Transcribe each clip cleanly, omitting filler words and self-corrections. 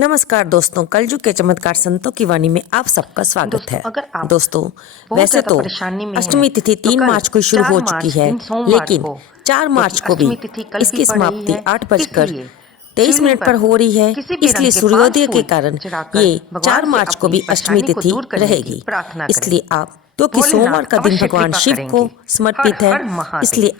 नमस्कार दोस्तों, कलयुग के चमत्कार संतों की वाणी में आप सबका स्वागत है। अगर आप दोस्तों, बहुत वैसे ज़्यादा तो परेशानी में हैं, अष्टमी तिथि तो 3 कल मार्च को शुरू 4 हो चुकी मार्च है, दिन सोमवार लेकिन को, 4 क्योंकि मार्च को भी अष्टमी तिथि कल ही इसकी पड़ रही समाप्ति है, 8 बजकर इसलिए 23 शिवलिंग मिनट पर पर हो रही है। किसी भी रंग इसलिए के 5 सूर्योदय के फूल कारण चढ़ाकर ये भगवान 4 से मार्च को अपनी भी अष्टमी परेशानी को तिथि दूर करने की रहेगी। प्रार्थना करें। इसलिए आप, क्योंकि सोमवार भोलेनाथ का दिन अवश्य भगवान कृपा शिव को करेंगे। हर समर्पित है, हर महादेव। इसलिए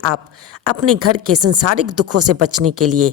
आप अपने घर के संसारिक दुखों से बचने के लिए,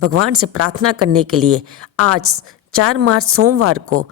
भगवान से प्रार्थना करने के लिए आज 4 मार्च सोमवार को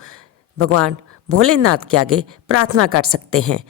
भगवान भोलेनाथ के आगे प्रार्थना कर सकते हैं।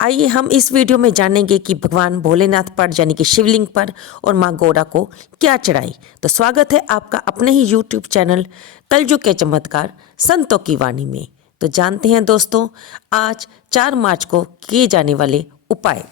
आइए हम इस वीडियो में जानेंगे कि भगवान भोलेनाथ पर यानी कि शिवलिंग पर और माँ गौरा को क्या चढ़ाई। तो स्वागत है आपका अपने ही YouTube चैनल कलयुग के चमत्कार संतों की वाणी में। तो जानते हैं दोस्तों, आज 4 मार्च को किए जाने वाले उपाय।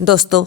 दोस्तों,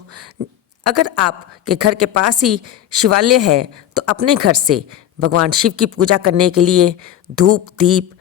अगर आपके घर के पास ही शिवालय है तो अपने घर से भगवान शिव की पूजा करने के लिए धूप, दीप,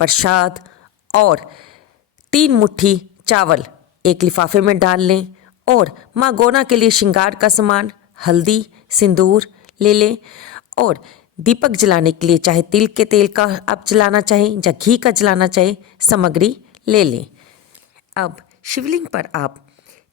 प्रसाद और 3 मुट्ठी चावल एक लिफाफे में डाल लें और माँ गौरा के लिए श्रृंगार का सामान हल्दी, सिंदूर ले लें और दीपक जलाने के लिए चाहे तिल के तेल का आप जलाना चाहें या घी का जलाना चाहें सामग्री ले लें। अब शिवलिंग पर आप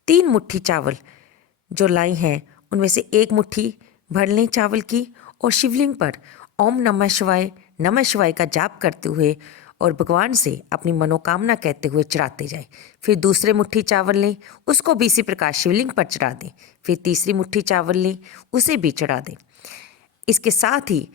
3 मुट्ठी चावल जो लाई हैं उनमें से 1 मुट्ठी भर लें चावल की और शिवलिंग पर ओम नमः शिवाय का जाप करते हुए और भगवान से अपनी मनोकामना कहते हुए चढ़ाते जाएं। फिर दूसरे मुट्ठी चावल लें, उसको भी इसी प्रकार शिवलिंग पर चढ़ा दें। फिर तीसरी मुट्ठी चावल लें, उसे भी चढ़ा दें। इसके साथ ही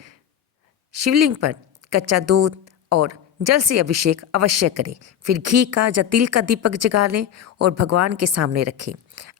शिवलिंग पर कच्चा दूध और जल से अभिषेक अवश्य करें। फिर घी का या तिल का दीपक जगा लें और भगवान के सामने रखें।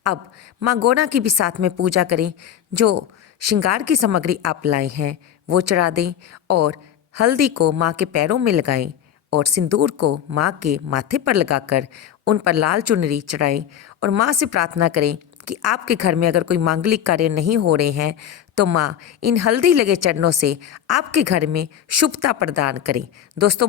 अब माँ गौरा की भी साथ में पूजा करें। जो श्रृंगार की सामग्री आप लाए हैं वो चढ़ा दें और हल्दी को माँ के पैरों में लगाएं और सिंदूर को माँ के माथे पर लगाकर उन पर लाल चुनरी चढ़ाएं और माँ से प्रार्थना करें कि आपके घर में अगर कोई मांगलिक कार्य नहीं हो रहे हैं तो माँ इन हल्दी लगे चरणों से आपके घर में शुभता प्रदान करें। दोस्तों,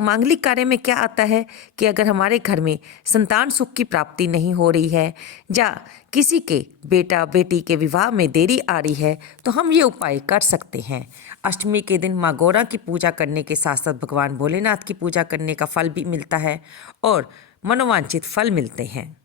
मांगलिक कार्य में क्या आता है कि अगर हमारे घर में संतान सुख की प्राप्ति नहीं हो रही है या किसी के बेटा बेटी के विवाह में देरी आ रही है तो हम ये उपाय कर सकते हैं। अष्टमी के दिन माँ गौरा की पूजा करने के साथ साथ भगवान भोलेनाथ की पूजा करने का फल भी मिलता है और मनोवांछित फल मिलते हैं।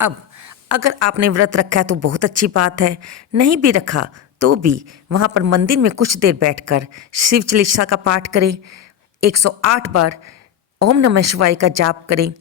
अब अगर आपने व्रत रखा है तो बहुत अच्छी बात है, नहीं भी रखा तो भी वहाँ पर मंदिर में कुछ देर बैठकर शिव चालीसा का पाठ करें, 108 बार ओम नमः शिवाय का जाप करें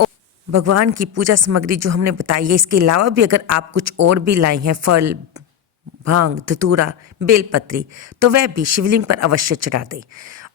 और भगवान की पूजा सामग्री जो हमने बताई है, इसके अलावा भी अगर आप कुछ और भी लाए हैं फल, भांग, धतूरा, बेलपत्री, तो वह भी शिवलिंग पर अवश्य चढ़ा दें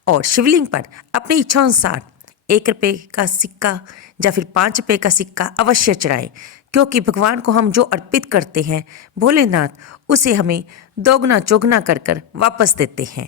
और शिवलिंग पर अपनी इच्छा अनुसार 1 रुपये का सिक्का या फिर 5 रुपये का सिक्का अवश्य चढ़ाएं, क्योंकि भगवान को हम जो अर्पित करते हैं भोलेनाथ उसे हमें दोगुना चौगुना कर कर वापस देते हैं।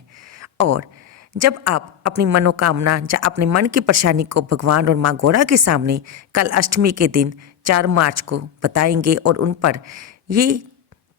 और जब आप अपनी मनोकामना या अपने मन की परेशानी को भगवान और माँ गौरा के सामने कल अष्टमी के दिन 4 मार्च को बताएंगे और उन पर ये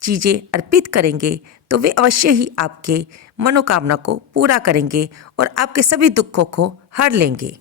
चीज़ें अर्पित करेंगे तो वे अवश्य ही आपके मनोकामना को पूरा करेंगे और आपके सभी दुखों को हर लेंगे।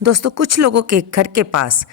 दोस्तों, कुछ लोगों के घर के पास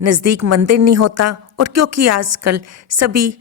नज़दीक मंदिर नहीं होता और क्योंकि आजकल सभी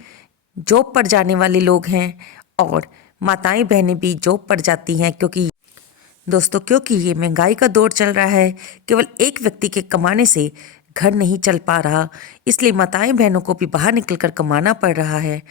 जॉब पर जाने वाले लोग हैं और माताएं बहनें भी जॉब पर जाती हैं, क्योंकि ये महंगाई का दौर चल रहा है, केवल एक व्यक्ति के कमाने से घर नहीं चल पा रहा, इसलिए माताएं बहनों को भी बाहर निकलकर कमाना पड़ रहा है।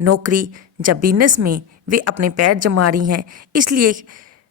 नौकरी या बिजनेस में वे अपने पैर जमा रही हैं, इसलिए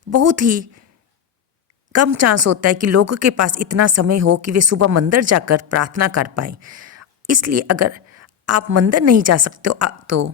बहुत ही कम चांस होता है कि लोगों के पास इतना समय हो कि वे सुबह मंदिर जाकर प्रार्थना कर पाएं। इसलिए अगर आप मंदिर नहीं जा सकते तो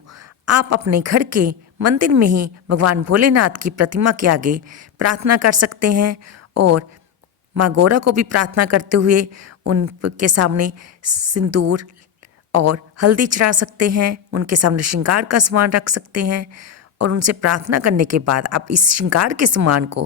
आप अपने घर के मंदिर में ही भगवान भोलेनाथ की प्रतिमा के आगे प्रार्थना कर सकते हैं और माँ गौरा को भी प्रार्थना करते हुए उनके सामने सिंदूर और हल्दी चढ़ा सकते हैं, उनके सामने श्रृंगार का सामान रख सकते हैं और उनसे प्रार्थना करने के बाद आप इस श्रृंगार के सामान को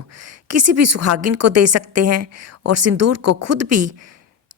किसी भी सुहागिन को दे सकते हैं और सिंदूर को खुद भी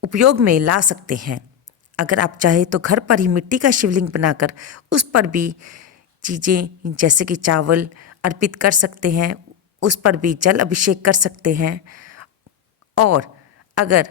उपयोग में ला सकते हैं। अगर आप चाहें तो घर पर ही मिट्टी का शिवलिंग बनाकर उस पर भी चीज़ें जैसे कि चावल अर्पित कर सकते हैं, उस पर भी जल अभिषेक कर सकते हैं। और अगर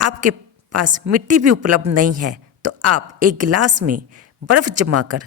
आपके पास मिट्टी भी उपलब्ध नहीं है तो आप एक गिलास में बर्फ़ जमा कर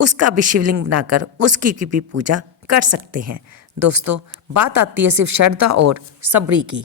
उसका भी शिवलिंग बनाकर उसकी की भी पूजा कर सकते हैं। दोस्तों, बात आती है सिर्फ श्रद्धा और सबरी की।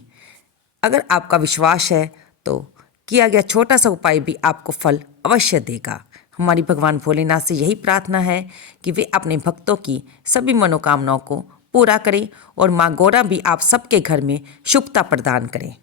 अगर आपका विश्वास है तो किया गया छोटा सा उपाय भी आपको फल अवश्य देगा। हमारी भगवान भोलेनाथ से यही प्रार्थना है कि वे अपने भक्तों की सभी मनोकामनाओं को पूरा करें और माँ गौरा भी आप सबके घर में शुभता प्रदान करें।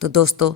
तो दोस्तों,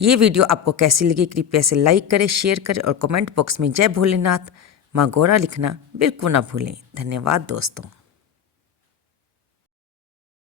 ये वीडियो आपको कैसी लगी कृपया से लाइक करें, शेयर करें और कमेंट बॉक्स में जय भोलेनाथ माँ गौरा लिखना बिल्कुल ना भूलें। धन्यवाद दोस्तों।